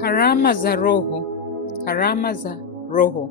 Karama za Roho. Karama za Roho.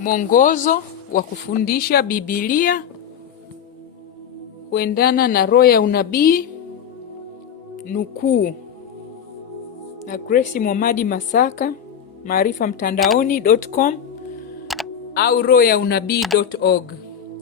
Mwongozo wa kufundisha Biblia kuendana na roho ya unabii. Nukuu na Grace Mohammad Masaka, maarifamtandaoni.com au rohoyaunabii.org.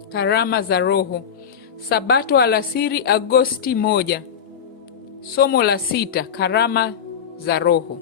Karama za Roho. Sabato alasiri Agosti 1. Somo la 6, karama za Roho.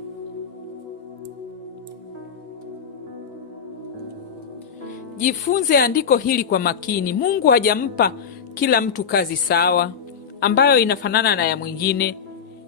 Jifunze andiko hili kwa makini. Mungu hajampa kila mtu kazi sawa ambayo inafanana na ya mwingine.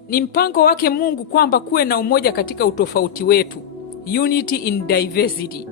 Ni mpango wake Mungu kwamba kuwe na umoja katika utofauti wetu, unity in diversity.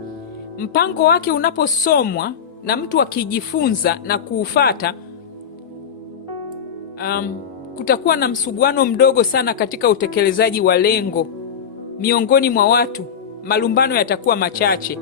Mpango wake unaposomwa na mtu akijifunza na kuufata, kutakuwa na msuguano mdogo sana katika utekelezaji wa lengo. Miongoni mwa watu, malumbano yatakuwa machache.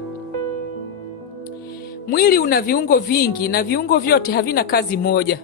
Mwili una viungo vingi na viungo vyote havina kazi moja,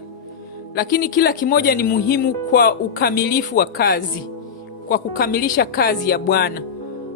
lakini kila kimoja ni muhimu kwa ukamilifu wa kazi, kwa kukamilisha kazi ya Bwana.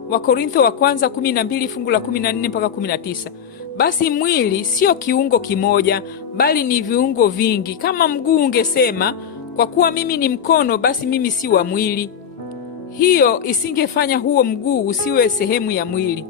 Wakorintho wa kwanza 12 fungu la 14 mpaka 19. Basi mwili sio kiungo kimoja, bali ni viungo vingi. Kama mguu ungesema, kwa kuwa mimi ni mkono, basi mimi si wa mwili, hiyo isingefanya huo mguu usiwe sehemu ya mwili.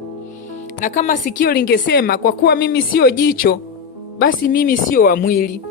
Na kama sikio lingesema, kwa kuwa mimi sio jicho, basi mimi sio wa mwili,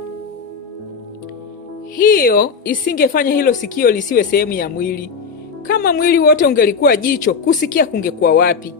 hiyo isingefanya hilo sikio lisiwe sehemu ya mwili. Kama mwili wote ungelikuwa jicho, kusikia kungekuwa wapi?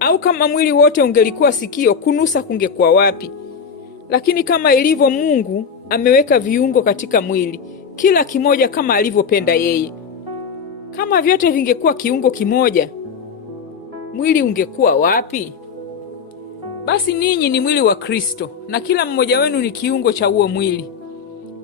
Au kama mwili wote ungelikuwa sikio, kunusa kungekuwa wapi? Lakini kama ilivyo, Mungu ameweka viungo katika mwili, kila kimoja kama alivyopenda yeye. Kama vyote vingekuwa kiungo kimoja, mwili ungekuwa wapi? Basi ninyi ni mwili wa Kristo, na kila mmoja wenu ni kiungo cha huo mwili.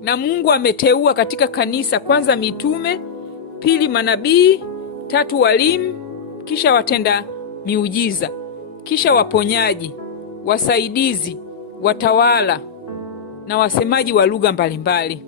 Na Mungu ameteua katika kanisa, kwanza mitume, pili manabii, tatu walimu, kisha watenda miujiza, kisha waponyaji, wasaidizi, watawala na wasemaji wa lugha mbalimbali.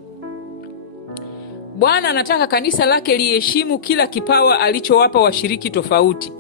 Bwana anataka kanisa lake liheshimu kila kipawa alichowapa washiriki tofauti.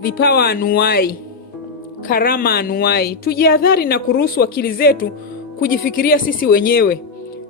Vipawa anuwai, karama anuwai. Tujihadhari na kuruhusu akili zetu kujifikiria sisi wenyewe,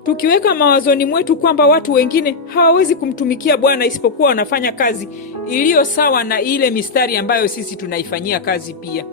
tukiweka mawazoni mwetu kwamba watu wengine hawawezi kumtumikia Bwana isipokuwa wanafanya kazi iliyo sawa na ile mistari ambayo sisi tunaifanyia kazi pia.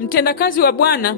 Mtendakazi wa Bwana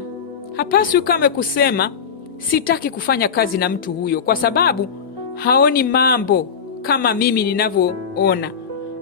hapaswi kame kusema sitaki kufanya kazi na mtu huyo, kwa sababu haoni mambo kama mimi ninavyoona,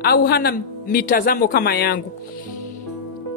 au hana mitazamo kama yangu.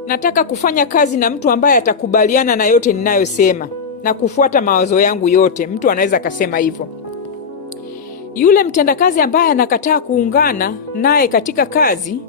Nataka kufanya kazi na mtu ambaye atakubaliana na yote ninayosema na kufuata mawazo yangu yote. Mtu anaweza kasema hivyo. Yule mtendakazi ambaye anakataa kuungana naye katika kazi,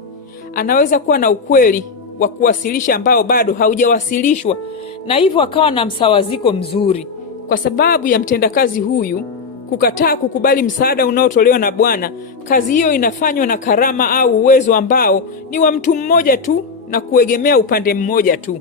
anaweza kuwa na ukweli wa kuwasilisha ambao bado haujawasilishwa, na hivyo akawa na msawaziko mzuri. Kwa sababu ya mtendakazi huyu kukataa kukubali msaada unaotolewa na Bwana, kazi hiyo inafanywa na karama au uwezo ambao ni wa mtu mmoja tu na kuegemea upande mmoja tu.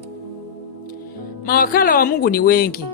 Mawakala wa Mungu ni wengi,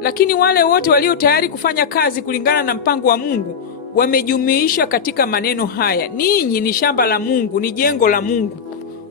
lakini wale wote walio tayari kufanya kazi kulingana na mpango wa Mungu wamejumuishwa katika maneno haya: ninyi ni shamba la Mungu, ni jengo la Mungu.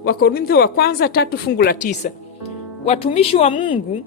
Wakorintho wa kwanza 3 fungu la 9. Watumishi wa Mungu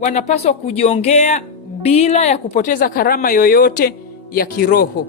wanapaswa kujiongea bila ya kupoteza karama yoyote ya kiroho.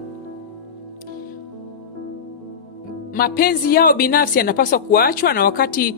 Mapenzi yao binafsi yanapaswa kuachwa, na wakati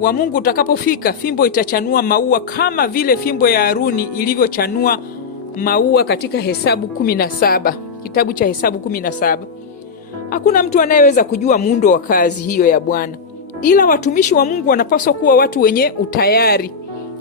wa Mungu utakapofika, fimbo itachanua maua kama vile fimbo ya Haruni ilivyochanua maua katika Hesabu 17. Kitabu cha Hesabu 17. Hakuna mtu anayeweza kujua muundo wa kazi hiyo ya Bwana, ila watumishi wa Mungu wanapaswa kuwa watu wenye utayari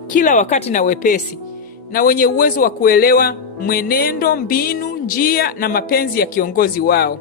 kila wakati na wepesi, na wenye uwezo wa kuelewa mwenendo, mbinu, njia na mapenzi ya kiongozi wao.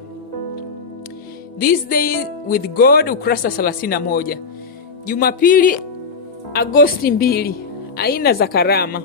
This Day with God, ukurasa 31. Jumapili Agosti 2. Aina za karama.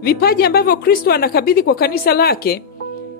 Vipaji ambavyo Kristo anakabidhi kwa kanisa lake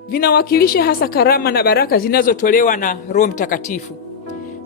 vinawakilisha hasa karama na baraka zinazotolewa na Roho Mtakatifu.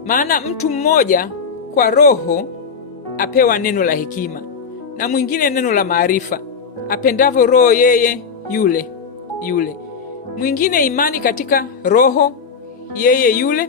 Maana mtu mmoja kwa Roho apewa neno la hekima, na mwingine neno la maarifa, apendavyo Roho yeye yule. Mwingine imani katika Roho yeye yule,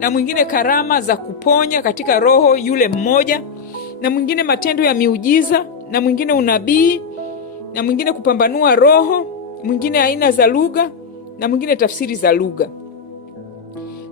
na mwingine karama za kuponya katika Roho yule mmoja, na mwingine matendo ya miujiza, na mwingine unabii, na mwingine kupambanua roho, mwingine aina za lugha, na mwingine tafsiri za lugha.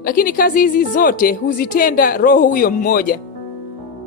Lakini kazi hizi zote huzitenda Roho huyo mmoja,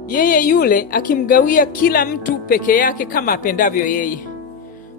yeye yule, akimgawia kila mtu peke yake kama apendavyo yeye.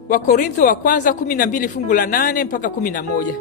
Wakorintho wa kwanza 12 fungu la 8 mpaka 11.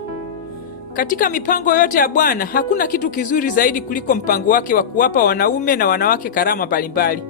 Katika mipango yote ya Bwana hakuna kitu kizuri zaidi kuliko mpango wake wa kuwapa wanaume na wanawake karama mbalimbali.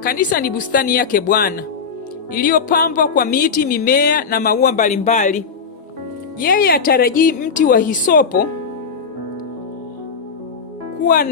Kanisa ni bustani yake Bwana, iliyopambwa kwa miti, mimea na maua mbalimbali. Yeye atarajii mti wa hisopo kuwa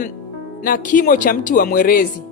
na kimo cha mti wa mwerezi,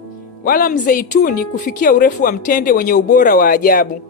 wala mzeituni kufikia urefu wa mtende wenye ubora wa ajabu.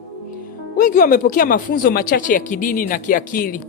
Wengi wamepokea mafunzo machache ya kidini na kiakili,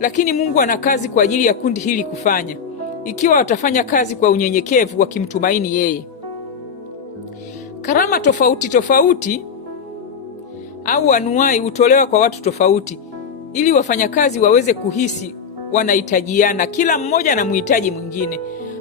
lakini Mungu ana kazi kwa ajili ya kundi hili kufanya, ikiwa watafanya kazi kwa unyenyekevu wakimtumaini yeye. Karama tofauti au anuai hutolewa kwa watu tofauti, ili wafanyakazi waweze kuhisi wanahitajiana, kila mmoja na muhitaji mwingine.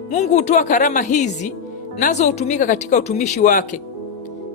Mungu hutoa karama hizi, nazo hutumika katika utumishi wake,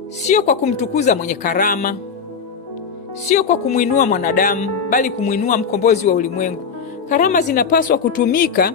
sio kwa kumtukuza mwenye karama, sio kwa kumuinua mwanadamu, bali kumuinua mkombozi wa ulimwengu. Karama zinapaswa kutumika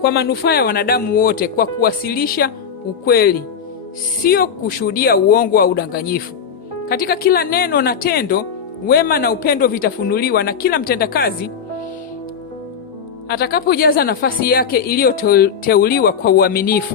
kwa manufaa ya wanadamu wote, kwa kuwasilisha ukweli, sio kushuhudia uongo au udanganyifu. Katika kila neno na tendo, wema na upendo vitafunuliwa, na kila mtendakazi atakapojaza nafasi yake iliyoteuliwa kwa uaminifu.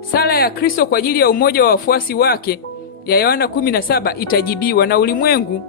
Sala ya Kristo kwa ajili ya umoja wa wafuasi wake ya Yohana 17 itajibiwa, na ulimwengu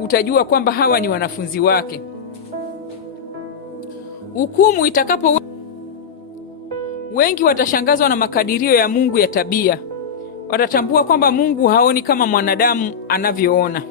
utajua kwamba hawa ni wanafunzi wake. Hukumu itakapo, wengi watashangazwa na makadirio ya Mungu ya tabia. Watatambua kwamba Mungu haoni kama mwanadamu anavyoona,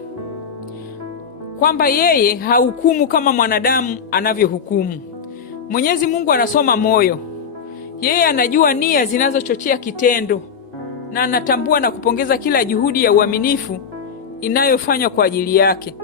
kwamba yeye hahukumu kama mwanadamu anavyohukumu. Mwenyezi Mungu anasoma moyo. Yeye anajua nia zinazochochea kitendo, na anatambua na kupongeza kila juhudi ya uaminifu inayofanywa kwa ajili yake.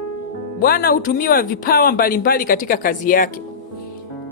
Bwana hutumiwa vipawa mbalimbali katika kazi yake.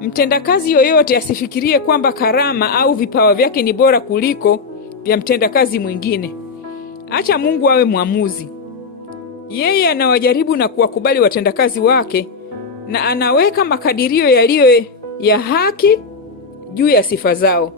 Mtendakazi yoyote asifikirie kwamba karama au vipawa vyake ni bora kuliko vya mtendakazi mwingine. Acha Mungu awe mwamuzi. Yeye anawajaribu na kuwakubali watendakazi wake, na anaweka makadirio yaliyo ya haki juu ya sifa zao.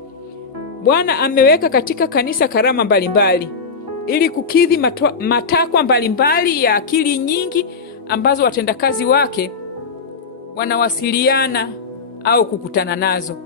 Bwana ameweka katika kanisa karama mbalimbali ili kukidhi matakwa mbalimbali ya akili nyingi ambazo watendakazi wake wanawasiliana au kukutana nazo.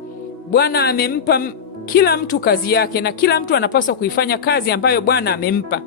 Bwana amempa kila mtu kazi yake, na kila mtu anapaswa kuifanya kazi ambayo Bwana amempa.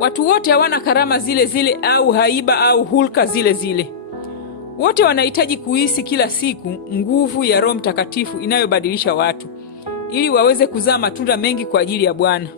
Watu wote hawana karama zile zile au haiba au hulka zile zile. Wote wanahitaji kuhisi kila siku nguvu ya Roho Mtakatifu inayobadilisha watu, ili waweze kuzaa matunda mengi kwa ajili ya Bwana.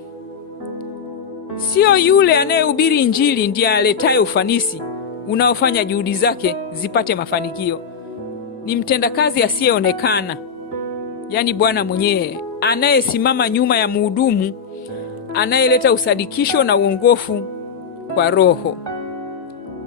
Sio yule anayehubiri Injili ndiye aletaye ufanisi unaofanya juhudi zake zipate mafanikio. Ni mtendakazi asiyeonekana, yani Bwana mwenyewe, anayesimama nyuma ya mhudumu, anayeleta usadikisho na uongofu kwa Roho.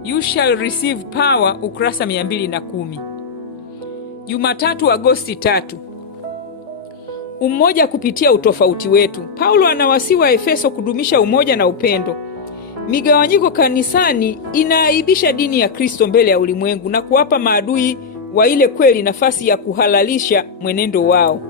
You shall receive power, ukurasa 210. Jumatatu Agosti 3. Umoja kupitia utofauti wetu. Paulo anawasihi Waefeso kudumisha umoja na upendo. Migawanyiko kanisani inaaibisha dini ya Kristo mbele ya ulimwengu na kuwapa maadui wa ile kweli nafasi ya kuhalalisha mwenendo wao.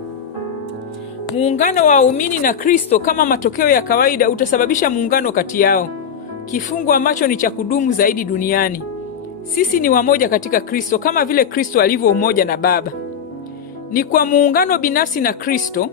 Muungano wa waumini na Kristo kama matokeo ya kawaida utasababisha muungano kati yao, kifungo ambacho ni cha kudumu zaidi duniani. Sisi ni wamoja katika Kristo kama vile Kristo alivyo umoja na Baba. Ni kwa muungano binafsi na Kristo,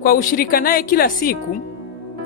kwa ushirika naye kila siku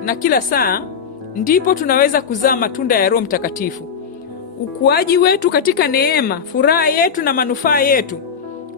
na kila saa, ndipo tunaweza kuzaa matunda ya Roho Mtakatifu. Ukuaji wetu katika neema, furaha yetu na manufaa yetu,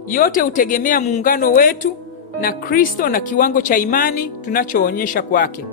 yote hutegemea muungano wetu na Kristo na kiwango cha imani tunachoonyesha kwake.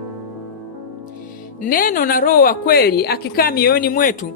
Neno na Roho wa kweli akikaa mioyoni mwetu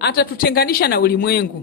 atatutenganisha na ulimwengu.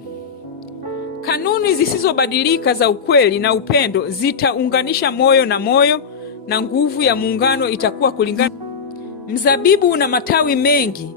Kanuni zisizobadilika za ukweli na upendo zitaunganisha moyo, na nguvu ya muungano itakuwa kulingana. Mzabibu una matawi mengi,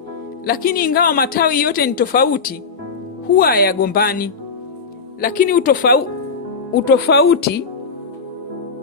lakini ingawa matawi yote ni tofauti, huwa hayagombani. Lakini utofauti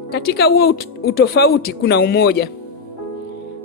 katika huo utofauti kuna umoja.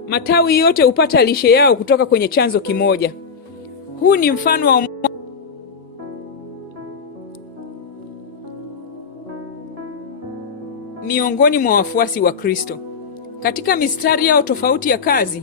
Matawi yote hupata lishe yao kutoka kwenye chanzo kimoja. Huu ni mfano wa miongoni mwa wafuasi wa Kristo. Katika mistari yao tofauti ya kazi,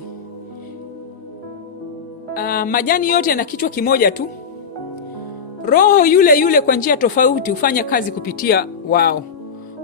majani yote yana kichwa kimoja tu. Roho yule yule kwa njia tofauti hufanya kazi kupitia wao.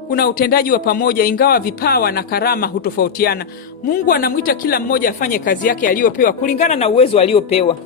Kuna utendaji wa pamoja, ingawa vipawa na karama hutofautiana. Mungu anamwita kila mmoja afanye kazi yake aliyopewa kulingana na uwezo aliopewa.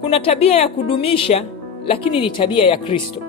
Kuna tabia ya kudumisha, lakini ni tabia ya Kristo.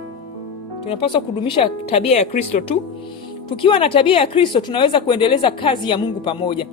Tunapaswa kudumisha tabia ya Kristo tu. Tukiwa na tabia ya Kristo, tunaweza kuendeleza kazi ya Mungu pamoja.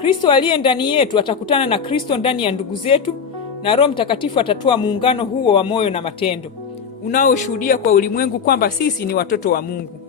Kristo aliye ndani yetu atakutana na Kristo ndani ya ndugu zetu, na Roho Mtakatifu atatoa muungano huo wa moyo na matendo unaoshuhudia kwa ulimwengu kwamba sisi ni watoto wa Mungu.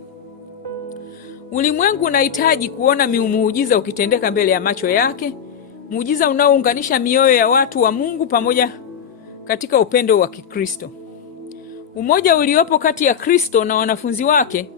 Ulimwengu unahitaji kuona muujiza ukitendeka mbele ya macho yake, muujiza unaounganisha mioyo ya watu wa Mungu pamoja katika upendo wa Kikristo. Umoja uliopo kati ya Kristo na wanafunzi wake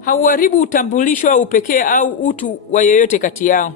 hauharibu utambulisho au upekee au utu wa yeyote kati yao.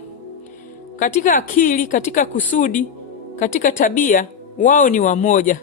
Katika akili, katika kusudi, katika tabia, wao ni wamoja,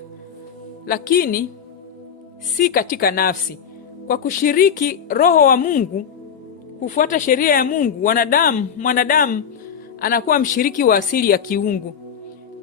lakini si katika nafsi. Kwa kushiriki Roho wa Mungu, kufuata sheria ya Mungu, mwanadamu anakuwa mshiriki wa asili ya kiungu.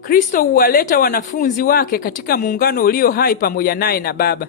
Kristo huwaleta wanafunzi wake katika muungano ulio hai pamoja naye na Baba.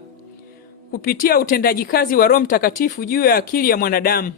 Kupitia utendaji kazi wa Roho Mtakatifu juu ya akili ya mwanadamu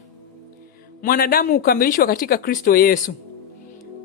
hukamilishwa katika Kristo Yesu.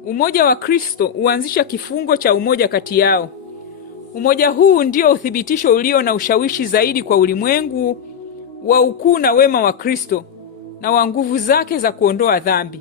Umoja wa Kristo huanzisha kifungo cha umoja kati yao. Umoja huu ndio uthibitisho ulio na ushawishi zaidi kwa ulimwengu wa ukuu na wema wa Kristo na wa nguvu zake za kuondoa dhambi.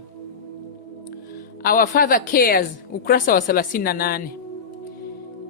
Our Father Cares, ukurasa wa 38.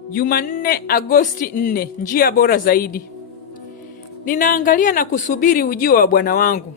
Jumanne, Agosti 4, njia bora zaidi. Ninaangalia na kusubiri ujio wa Bwana wangu.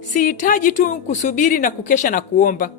Sihitaji tu kusubiri na kukesha na kuomba,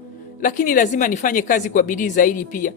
lakini lazima nifanye kazi kwa bidii zaidi pia.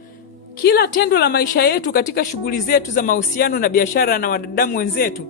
Kila tendo la maisha yetu katika shughuli zetu za mahusiano na biashara na wanadamu wenzetu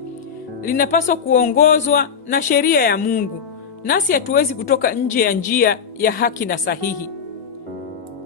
linapaswa kuongozwa na sheria ya Mungu, nasi hatuwezi kutoka nje ya njia ya haki na sahihi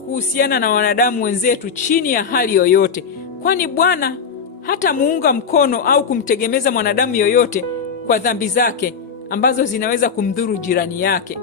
kuhusiana na wanadamu wenzetu chini ya hali yoyote, kwani Bwana hata muunga mkono au kumtegemeza mwanadamu yoyote kwa dhambi zake ambazo zinaweza kumdhuru jirani yake.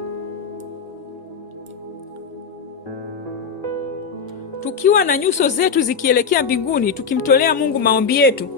Tukiwa na nyuso zetu zikielekea mbinguni, tukimtolea Mungu maombi yetu,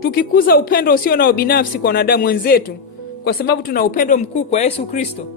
tukikuza upendo usio na ubinafsi kwa wanadamu wenzetu, kwa sababu tuna upendo mkuu kwa Yesu Kristo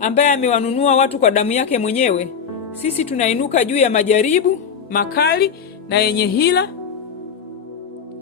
ambaye amewanunua watu kwa damu yake mwenyewe, sisi tunainuka juu ya majaribu makali na yenye hila,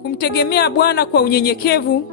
kumtegemea Bwana kwa unyenyekevu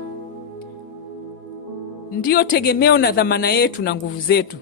ndio tegemeo na dhamana yetu na nguvu zetu.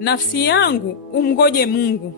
Nafsi yangu umngoje Mungu,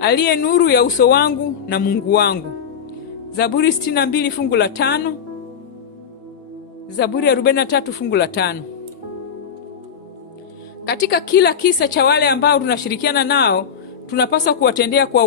aliye nuru ya uso wangu na Mungu wangu. Zaburi 62 fungu la 5, Zaburi 43 fungu la 5. Katika kila kisa cha wale ambao tunashirikiana nao, tunapaswa kuwatendea kwa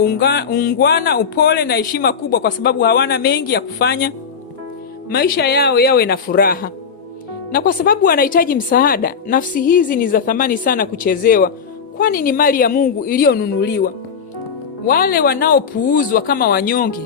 ungwana, upole na heshima kubwa, kwa sababu hawana mengi ya kufanya maisha yao yawe na furaha. Na kwa sababu wanahitaji msaada, nafsi hizi ni za thamani sana kuchezewa, kwani ni mali ya Mungu iliyonunuliwa. Wale wanaopuuzwa kama wanyonge,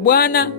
Bwana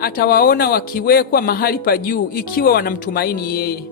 atawaona wakiwekwa mahali pa juu ikiwa wanamtumaini yeye.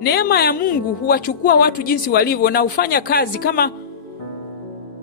Neema ya Mungu huwachukua watu jinsi walivyo na hufanya kazi kama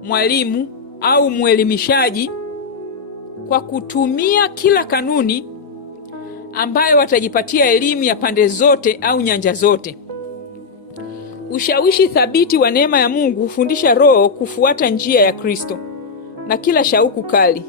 mwalimu au mwelimishaji kwa kutumia kila kanuni ambayo watajipatia elimu ya pande zote au nyanja zote. Ushawishi thabiti wa neema ya Mungu hufundisha roho kufuata njia ya Kristo, na kila shauku kali,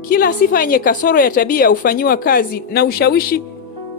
kila sifa yenye kasoro ya tabia hufanyiwa kazi na ushawishi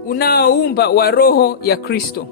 unaoumba wa roho ya Kristo,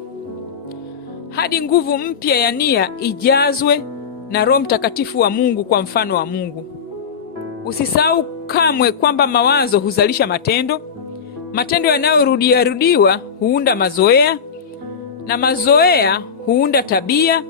hadi nguvu mpya ya nia ijazwe na Roho Mtakatifu wa Mungu kwa mfano wa Mungu. Usisahau kamwe kwamba mawazo huzalisha matendo. Matendo yanayorudiwa huunda mazoea, na mazoea huunda tabia,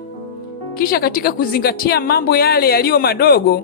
Kisha katika kuzingatia mambo yale yaliyo madogo,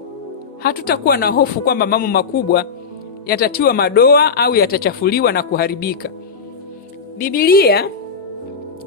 hatutakuwa na hofu kwamba mambo makubwa yatatiwa madoa au yatachafuliwa na kuharibika. Biblia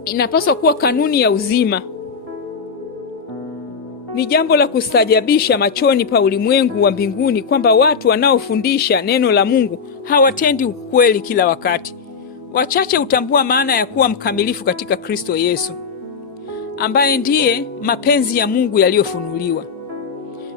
inapaswa kuwa kanuni ya uzima. Ni jambo la kustajabisha machoni pa ulimwengu wa mbinguni kwamba watu wanaofundisha neno la Mungu hawatendi ukweli kila wakati. Wachache hutambua maana ya kuwa mkamilifu katika Kristo Yesu, ambaye ndiye mapenzi ya Mungu yaliyofunuliwa.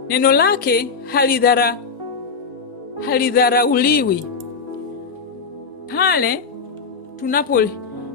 Neno lake halidharauliwi pale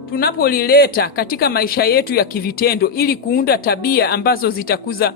tunapolileta katika maisha yetu ya kivitendo ili kuunda tabia ambazo zitakuza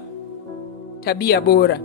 tabia bora.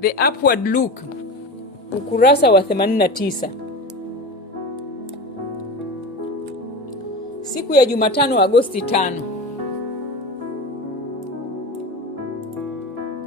The Upward Look, ukurasa wa 89. Siku ya Jumatano, Agosti 5.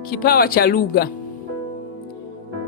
Kipawa cha lugha.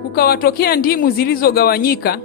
Kukawatokea ndimu zilizogawanyika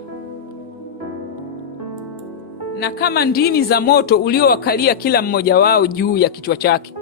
na kama ndimi za moto uliowakalia kila mmoja wao juu ya kichwa chake.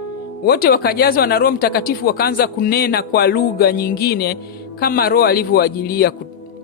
Wote wakajazwa na Roho Mtakatifu, wakaanza kunena kwa lugha nyingine kama Roho alivyowajilia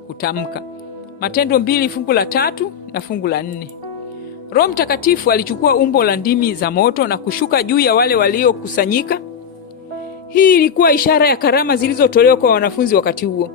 kutamka. Matendo 2 fungu la 3 na fungu la 4. Roho Mtakatifu alichukua umbo la ndimi za moto na kushuka juu ya wale waliokusanyika. Hii ilikuwa ishara ya karama zilizotolewa kwa wanafunzi wakati huo,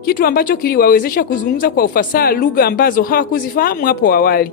kitu ambacho kiliwawezesha kuzungumza kwa ufasaha lugha ambazo hawakuzifahamu hapo awali.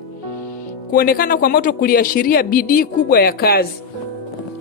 Kuonekana kwa moto kuliashiria bidii kubwa ya kazi,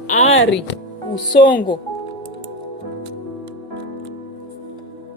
ari, usongo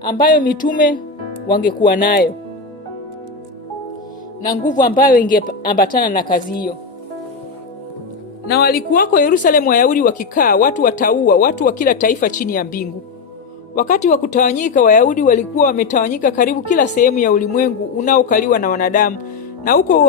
ambayo mitume wangekuwa nayo na nguvu ambayo ingeambatana na kazi hiyo. Na walikuwako Yerusalemu Wayahudi wakikaa, watu wataua, watu wa kila taifa chini ya mbingu. Wakati wa kutawanyika, Wayahudi walikuwa wametawanyika karibu kila sehemu ya ulimwengu unaokaliwa na wanadamu, na huko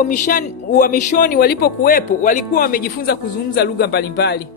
uhamishoni walipokuwepo walikuwa wamejifunza kuzungumza lugha mbalimbali.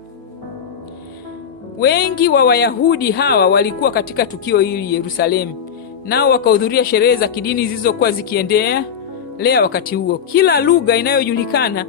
Wengi wa Wayahudi hawa walikuwa katika tukio hili Yerusalemu, nao wakahudhuria sherehe za kidini zilizokuwa zikiendelea wakati huo. Kila lugha inayojulikana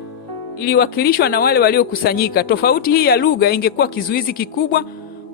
iliwakilishwa na wale waliokusanyika. Tofauti hii ya lugha ingekuwa kizuizi kikubwa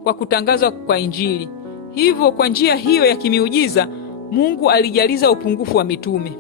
kwa kutangazwa kwa Injili. Hivyo kwa njia hiyo ya kimiujiza, Mungu alijaliza upungufu wa mitume.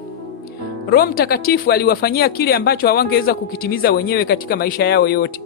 Roho Mtakatifu aliwafanyia kile ambacho hawangeweza kukitimiza wenyewe katika maisha yao yote.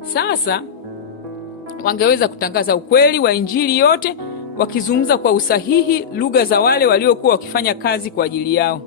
Sasa wangeweza kutangaza ukweli wa Injili yote, wakizungumza kwa usahihi lugha za wale waliokuwa wakifanya kazi kwa ajili yao.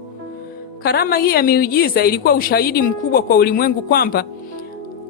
Karama hii ya miujiza ilikuwa ushahidi mkubwa kwa ulimwengu kwamba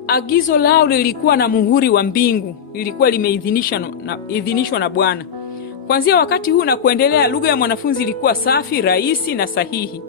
agizo lao lilikuwa na muhuri wa mbingu, lilikuwa limeidhinishwa na Bwana. Kuanzia wakati huu na kuendelea, lugha ya mwanafunzi ilikuwa safi, rahisi na sahihi,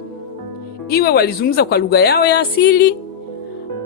iwe walizungumza kwa lugha yao ya asili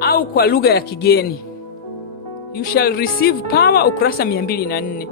au kwa lugha ya kigeni. You shall receive power, ukurasa 204.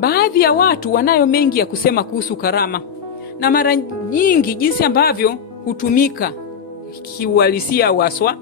Baadhi ya watu wanayo mengi ya kusema kuhusu karama, na mara nyingi jinsi ambavyo hutumika kiuhalisia waswa,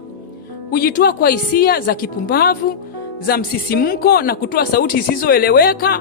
hujitoa kwa hisia za kipumbavu, za msisimko na kutoa sauti zisizoeleweka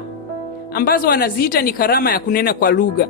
ambazo wanaziita ni karama ya kunena kwa lugha.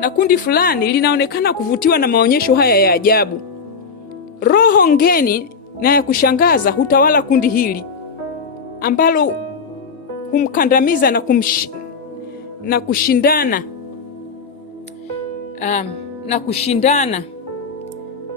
Na kundi fulani linaonekana kuvutiwa na maonyesho haya ya ajabu. Roho ngeni na ya kushangaza hutawala kundi hili ambalo humkandamiza na kushindana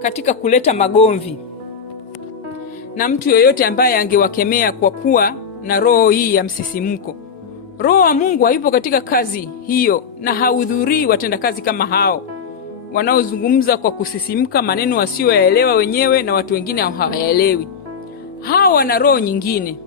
katika kuleta magomvi na mtu yoyote ambaye angewakemea kwa kuwa na roho hii ya msisimko. Roho wa Mungu hayupo katika kazi hiyo na hahudhurii watendakazi kama hao wanaozungumza kwa kusisimka maneno wasioyaelewa wenyewe na watu wengine hawayaelewi. Hao wana roho nyingine.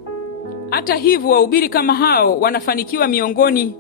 Hata hivyo, wahubiri kama hao wanafanikiwa miongoni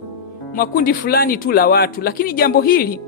mwa kundi fulani tu la watu, lakini jambo hili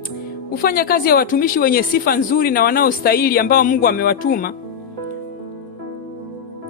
hufanya kazi ya watumishi wenye sifa nzuri na wanaostahili ambao Mungu amewatuma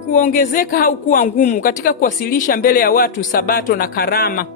kuongezeka au kuwa ngumu katika kuwasilisha mbele ya watu sabato na karama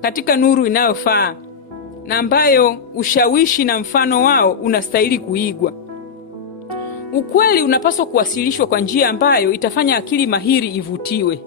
katika nuru inayofaa na ambayo ushawishi na mfano wao unastahili kuigwa. Ukweli unapaswa kuwasilishwa kwa njia ambayo itafanya akili mahiri ivutiwe.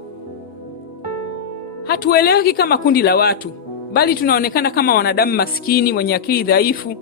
Hatueleweki kama kundi la watu, bali tunaonekana kama wanadamu maskini wenye akili dhaifu,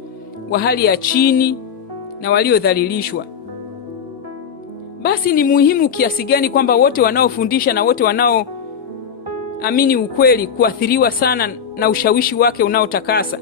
wa hali ya chini na waliodhalilishwa. Basi ni muhimu kiasi gani kwamba wote wanaofundisha na wote amini ukweli kuathiriwa sana na ushawishi wake unaotakasa,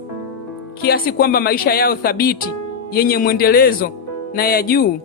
kiasi kwamba maisha yao thabiti, yenye mwendelezo na ya juu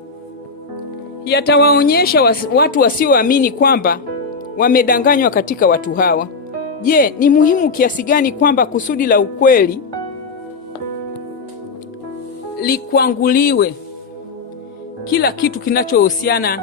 yatawaonyesha watu wasioamini kwamba wamedanganywa katika watu hawa. Je, ni muhimu kiasi gani kwamba kusudi la ukweli likwanguliwe kila kitu kinachohusiana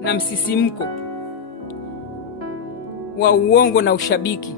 na msisimko wa uongo na ushabiki.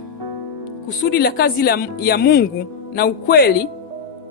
Kusudi la kazi ya Mungu na ukweli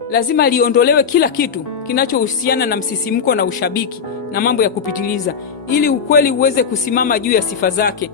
lazima liondolewe kila kitu kinachohusiana na msisimko na ushabiki na mambo ya kupitiliza, ili ukweli uweze kusimama juu ya sifa zake,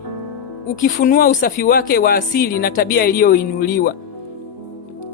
ukifunua usafi wake wa asili na tabia iliyoinuliwa.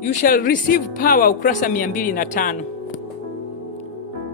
You shall receive power, ukurasa 205.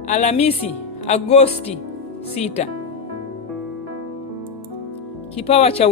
Alhamisi, Agosti 6. Kipawa cha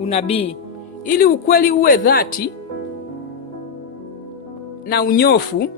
unabii. Ili ukweli uwe dhati na unyofu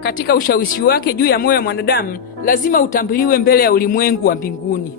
katika ushawishi wake juu ya moyo wa mwanadamu, lazima utambuliwe mbele ya ulimwengu wa mbinguni.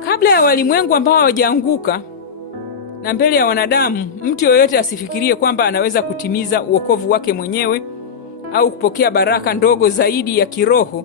Kabla ya walimwengu ambao hawajaanguka na mbele ya wanadamu, mtu yoyote asifikirie kwamba anaweza kutimiza wokovu wake mwenyewe au kupokea baraka ndogo zaidi ya kiroho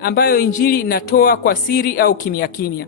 ambayo Injili inatoa kwa siri au kimya kimya.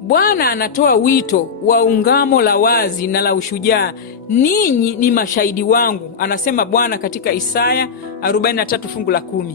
Bwana anatoa wito wa ungamo la wazi na la ushujaa. Ninyi ni mashahidi wangu, anasema Bwana katika Isaya 43 fungu la 10.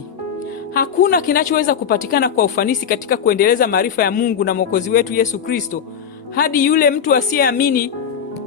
Hakuna kinachoweza kupatikana kwa ufanisi katika kuendeleza maarifa ya Mungu na Mwokozi wetu Yesu Kristo hadi yule mtu asiyeamini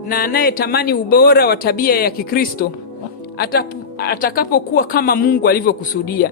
na anayetamani ubora wa tabia ya Kikristo atakapokuwa kama Mungu alivyokusudia.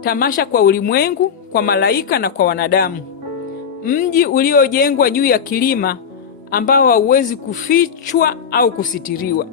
Tamasha kwa ulimwengu, kwa malaika na kwa wanadamu. Mji uliojengwa juu ya kilima ambao hauwezi kufichwa au kusitiriwa.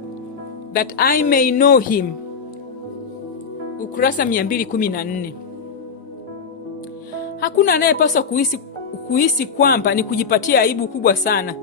That I may know him, ukurasa 214. Hakuna anayepaswa kuhisi kwamba ni kujipatia aibu kubwa sana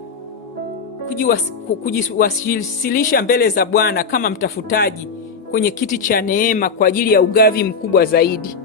kujiwasilisha mbele za Bwana kama mtafutaji kwenye kiti cha neema kwa ajili ya ugavi mkubwa zaidi.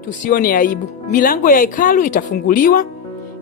Tusione aibu. Milango ya hekalu itafunguliwa,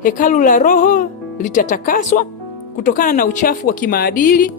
hekalu la roho litatakaswa kutokana na uchafu wa kimaadili,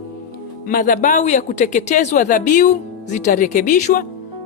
madhabahu ya kuteketezwa dhabihu zitarekebishwa,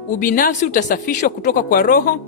ubinafsi utasafishwa kutoka kwa roho,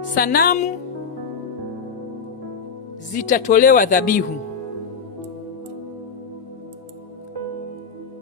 sanamu zitatolewa dhabihu.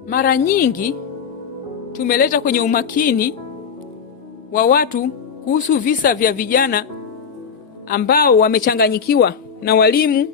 Mara nyingi tumeleta kwenye umakini wa watu kuhusu visa vya vijana ambao wamechanganyikiwa na walimu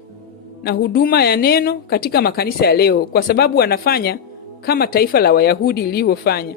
na huduma ya neno katika makanisa ya leo, kwa sababu wanafanya kama taifa la Wayahudi lilivyofanya,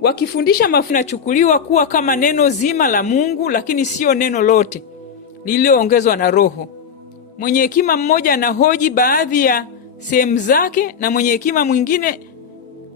wakifundisha mafundisho chukuliwa kuwa kama neno zima la Mungu, lakini sio neno lote lililoongezwa na Roho. Mwenye hekima mmoja anahoji baadhi ya sehemu zake, na mwenye hekima mwingine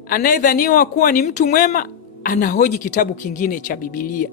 anayedhaniwa kuwa ni mtu mwema anahoji kitabu kingine cha Biblia,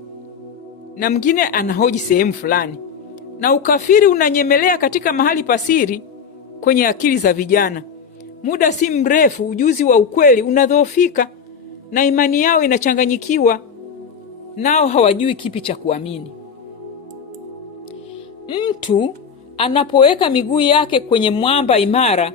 na mwingine anahoji sehemu fulani. Na ukafiri unanyemelea katika mahali pasiri kwenye akili za vijana. Muda si mrefu ujuzi wa ukweli unadhoofika na imani yao inachanganyikiwa, nao hawajui kipi cha kuamini. Mtu anapoweka miguu yake kwenye mwamba imara,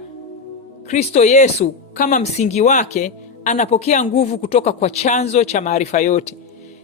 Kristo Yesu, kama msingi wake, anapokea nguvu kutoka kwa chanzo cha maarifa yote,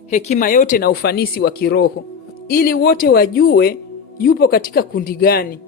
hekima yote na ufanisi wa kiroho, ili wote wajue yupo katika kundi gani,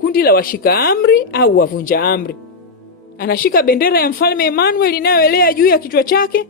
kundi la washika amri au wavunja amri. Anashika bendera ya Mfalme Emmanuel inayoelea juu ya kichwa chake,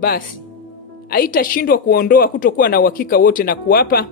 basi haitashindwa kuondoa kutokuwa na uhakika wote na kuwapa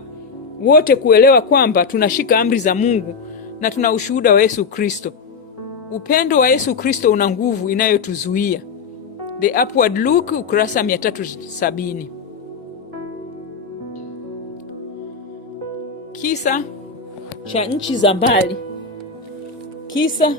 wote kuelewa kwamba tunashika amri za Mungu na tuna ushuhuda wa Yesu Kristo. Upendo wa Yesu Kristo una nguvu inayotuzuia. The Upward Look, ukurasa 370. Kisa cha nchi za mbali. Kisa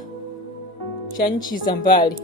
cha nchi za mbali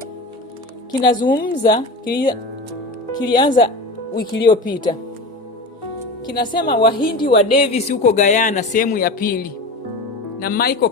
kinazungumza, kilianza wiki iliyopita. Kinasema Wahindi wa Davis huko Guyana, sehemu ya pili, na Michael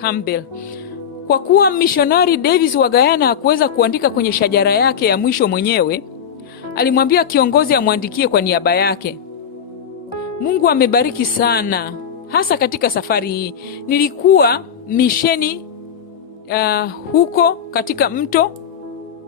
Campbell. Kwa kuwa missionary Davis wa Guyana hakuweza kuandika kwenye shajara yake ya mwisho mwenyewe, alimwambia kiongozi amwandikie kwa niaba yake. Mungu amebariki sana, hasa katika safari hii. Nilikuwa misheni huko katika mto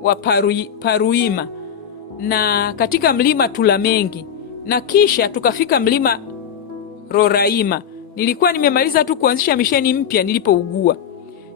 wa Paruima na katika mlima Tulamengi, na kisha tukafika mlima Roraima. Nilikuwa nimemaliza tu kuanzisha misheni mpya nilipougua.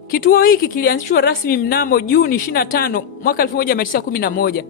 Kituo hiki kilianzishwa rasmi mnamo Juni 25 mwaka 1911,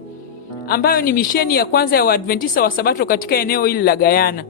ambayo ni misheni ya kwanza ya Waadventista wa Sabato katika eneo hili la Guyana.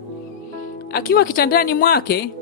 Akiwa kitandani mwake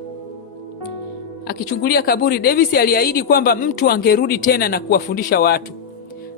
akichungulia kaburi, Davis aliahidi kwamba mtu angerudi tena na kuwafundisha watu.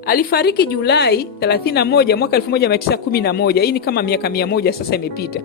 Alifariki Julai 31 mwaka 1911. Hii ni kama miaka 100 sasa imepita,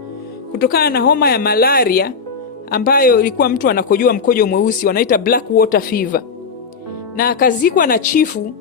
kutokana na homa ya malaria ambayo ilikuwa mtu anakojoa mkojo mweusi, wanaita black water fever, na akazikwa na Chifu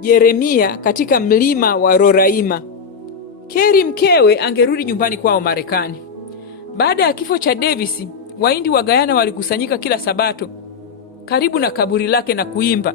Jeremia katika mlima wa Roraima. Kerry mkewe angerudi nyumbani kwao Marekani. Baada ya kifo cha Davis, Wahindi wa Guyana walikusanyika kila Sabato karibu na kaburi lake na kuimba.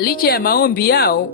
Licha ya maombi yao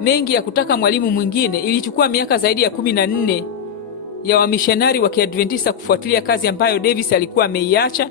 mengi ya kutaka mwalimu mwingine, ilichukua miaka zaidi ya 14 ya wamishonari wa Kiadventista kufuatilia kazi ambayo Davis alikuwa ameiacha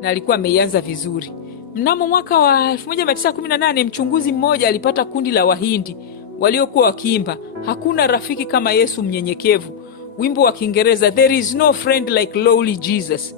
na alikuwa ameianza vizuri. Mnamo mwaka wa 1918 mchunguzi mmoja alipata kundi la Wahindi waliokuwa wakiimba hakuna rafiki kama Yesu mnyenyekevu, wimbo wa Kiingereza There is no friend like lowly Jesus.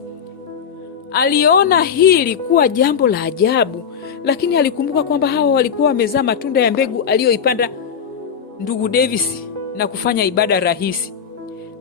Aliona hili kuwa jambo la ajabu, lakini alikumbuka kwamba hawa walikuwa wamezaa matunda ya mbegu aliyoipanda ndugu Davis na kufanya ibada rahisi.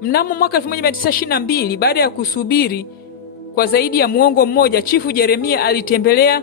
Mnamo mwaka 1922, baada ya kusubiri kwa zaidi ya muongo mmoja, Chifu Jeremia alitembelea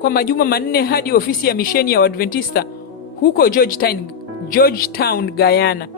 kwa majuma 4 hadi ofisi ya misheni ya Waadventista huko Georgetown, Guyana,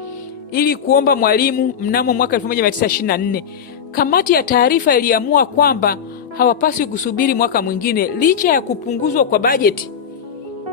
ili kuomba mwalimu. Mnamo mwaka 1924, kamati ya taarifa iliamua kwamba hawapaswi kusubiri mwaka mwingine. Licha ya kupunguzwa kwa bajeti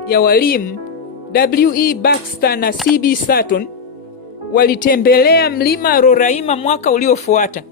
ya walimu, W.E. Baxter na C.B. Sutton walitembelea mlima Roraima mwaka uliofuata.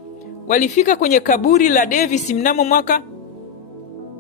Walifika kwenye kaburi la Davis mnamo mwaka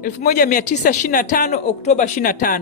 1925 Oktoba 25.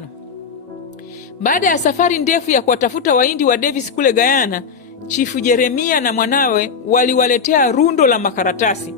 Baada ya safari ndefu ya kuwatafuta Wahindi wa Davis kule Guyana, Chifu Jeremia na mwanawe waliwaletea rundo la makaratasi.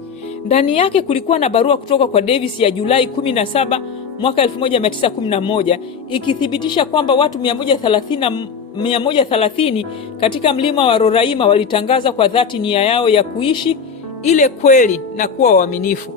Ndani yake kulikuwa na barua kutoka kwa Davis ya Julai 17 mwaka 1911 ikithibitisha kwamba watu 130 katika mlima wa Roraima walitangaza kwa dhati nia yao ya kuishi ile kweli na kuwa waaminifu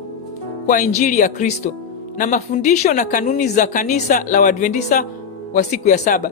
kwa Injili ya Kristo na mafundisho na kanuni za kanisa la Waadventista wa siku ya saba.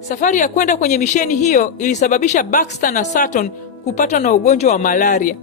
Safari ya kwenda kwenye misheni hiyo ilisababisha Baxter na Sutton kupatwa na ugonjwa wa malaria.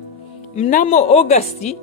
Mnamo Agosti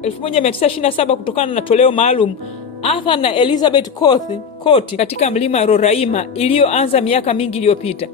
1927, kutokana na toleo maalum Arthur na Elizabeth Court katika mlima Roraima iliyoanza miaka mingi iliyopita.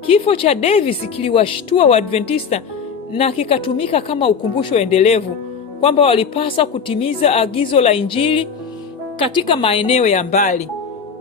Kifo cha Davis kiliwashtua Waadventista na kikatumika kama ukumbusho endelevu kwamba walipaswa kutimiza agizo la Injili katika maeneo ya mbali.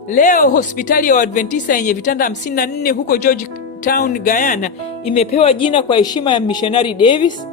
Leo hospitali ya Waadventista yenye vitanda 54 huko Georgetown, Guyana imepewa jina kwa heshima ya missionary Davis.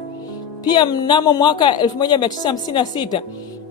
Pia mnamo mwaka 1956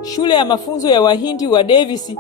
shule ya mafunzo ya Wahindi wa Davis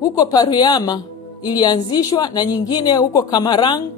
huko Paruima ilianzishwa na nyingine huko Kamarang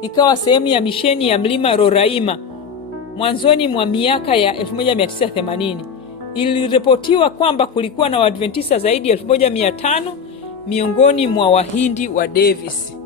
ikawa sehemu ya misheni ya mlima Roraima mwanzoni mwa miaka ya 1980. Iliripotiwa kwamba kulikuwa na Waadventista zaidi ya 1500 miongoni mwa Wahindi wa Davis.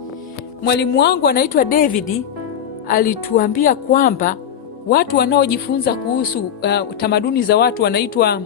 Mwalimu wangu anaitwa David alituambia kwamba watu wanaojifunza kuhusu tamaduni za watu wanaitwa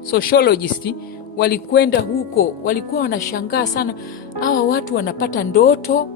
sociologist walikwenda huko, walikuwa wanashangaa sana hawa watu wanapata ndoto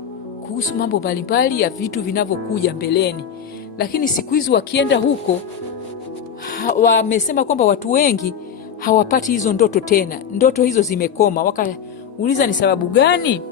kuhusu mambo mbalimbali ya vitu vinavyokuja mbeleni. Lakini siku hizi wakienda huko wamesema kwamba watu wengi hawapati hizo ndoto tena. Ndoto hizo zimekoma. Wakauliza ni sababu gani?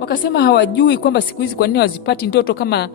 Wakasema hawajui kwamba siku hizi kwa nini wazipati ndoto kama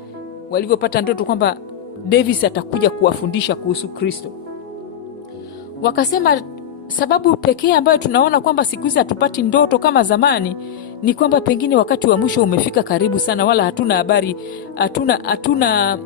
walivyopata ndoto kwamba Davis atakuja kuwafundisha kuhusu Kristo. Wakasema sababu pekee ambayo tunaona kwamba siku hizi hatupati ndoto kama zamani ni kwamba pengine wakati wa mwisho umefika karibu sana, wala hatuna habari, hatuna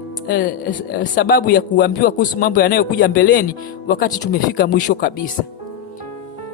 sababu ya kuambiwa kuhusu mambo yanayokuja mbeleni wakati tumefika mwisho kabisa.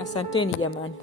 Asanteni jamani.